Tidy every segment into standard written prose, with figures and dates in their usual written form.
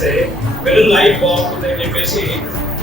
చేస్తే పిల్లల లైఫ్ బాగుంటుంది అని చెప్పేసి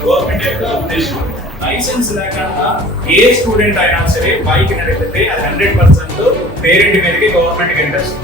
గవర్నమెంట్ యొక్క ఉద్దేశం. లైసెన్స్ లేకుండా ఏ స్టూడెంట్ అయినా సరే బైక్ నడిపితే అది 100% పేరెంట్ మీదకి గవర్నమెంట్కి ఇంట్రెస్ట్.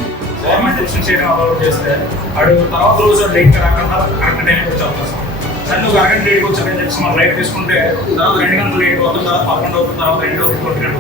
గవర్నమెంట్ రిస్ట్రిక్ట్ చేయడం అలౌట్ చేస్తే అడు తర్వాత రోజు లేట్ రాకుండా కరెక్ట్ టైంకి వచ్చే అవకాశం. సరే నువ్వు అరగంట లేట్కి వచ్చారని చెప్పి మనం రైట్ తీసుకుంటే తర్వాత 2 గంటలు లేట్ అవుతుంది, తర్వాత 11 అవుతుంది, తర్వాత 2 అవుతుంది, 1 గంట.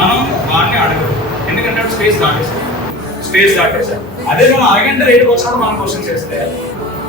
మనం వాడిని అడగదు, ఎందుకంటే స్పేస్ దాటేసారు. అదే మనం అరగంట లేట్కి వచ్చినప్పుడు మనం క్వశ్చన్ చేస్తే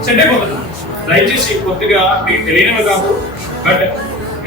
సెట్ అయిపోతున్నాం. దయచేసి కొద్దిగా మీకు తెలియనివి కాదు, బట్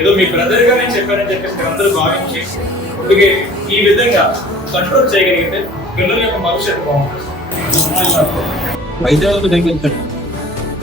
ఏదో మీ బ్రదర్గా నేను చెప్పానని చెప్పేసి మీరు అందరూ భావించి కొద్దిగా ఈ విధంగా కంట్రోల్ చేయగలిగితే పిల్లల యొక్క భవిష్యత్తు బాగుంటుంది. వైద్యాలకు తగ్గించండి,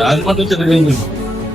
రాజమండ్రి జరిగింది,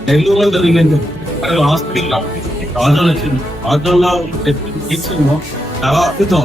నెల్లూరులో జరిగింది, అక్కడ హాస్పిటల్లో ఆర్డర్ వచ్చింది, ఆర్డర్లో తీసుకున్నాం చాలా అద్భుతం.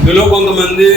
ఇందులో కొంతమంది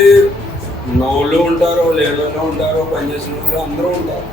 నవ్వులు ఉంటారు, లేనోళ్ళు ఉంటారు, పనిచేసిన వాళ్ళు అందరూ ఉంటారు.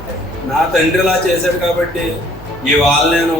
నా తండ్రి ఇలా చేశాడు కాబట్టి ఇవాళ నేను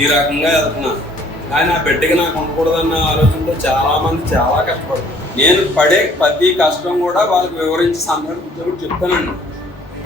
ఈ రకంగా వెళ్తున్నాను, కానీ ఆ బిడ్డకి నాకు ఉండకూడదన్న ఆలోచనతో చాలామంది చాలా కష్టపడతారు. నేను పడే ప్రతి కష్టం కూడా వాళ్ళకి వివరించి సందర్భంతో చెప్తానండి.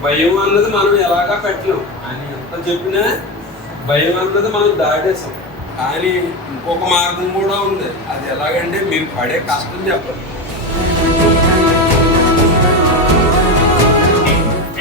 భయం అన్నది మనం ఎలాగా పెట్టలేం, అని ఎంత చెప్పినా భయం అన్నది మనం దాటేసాం. కానీ ఇంకొక మార్గం కూడా ఉంది, అది ఎలాగంటే మీరు పడే కష్టం చెప్పండి.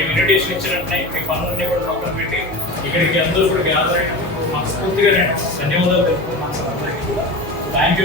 ఇన్విటేషన్ ఇచ్చినట్టే మీ పనులన్నీ కూడా పక్కన పెట్టి ఇక్కడికి అందరూ కూడా గ్యాదర్ అయినందుకు మనస్ఫూర్తిగా నేను ధన్యవాదాలు తెలుపుతున్నాను సార్ అందరికీ కూడా. Thank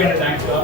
you.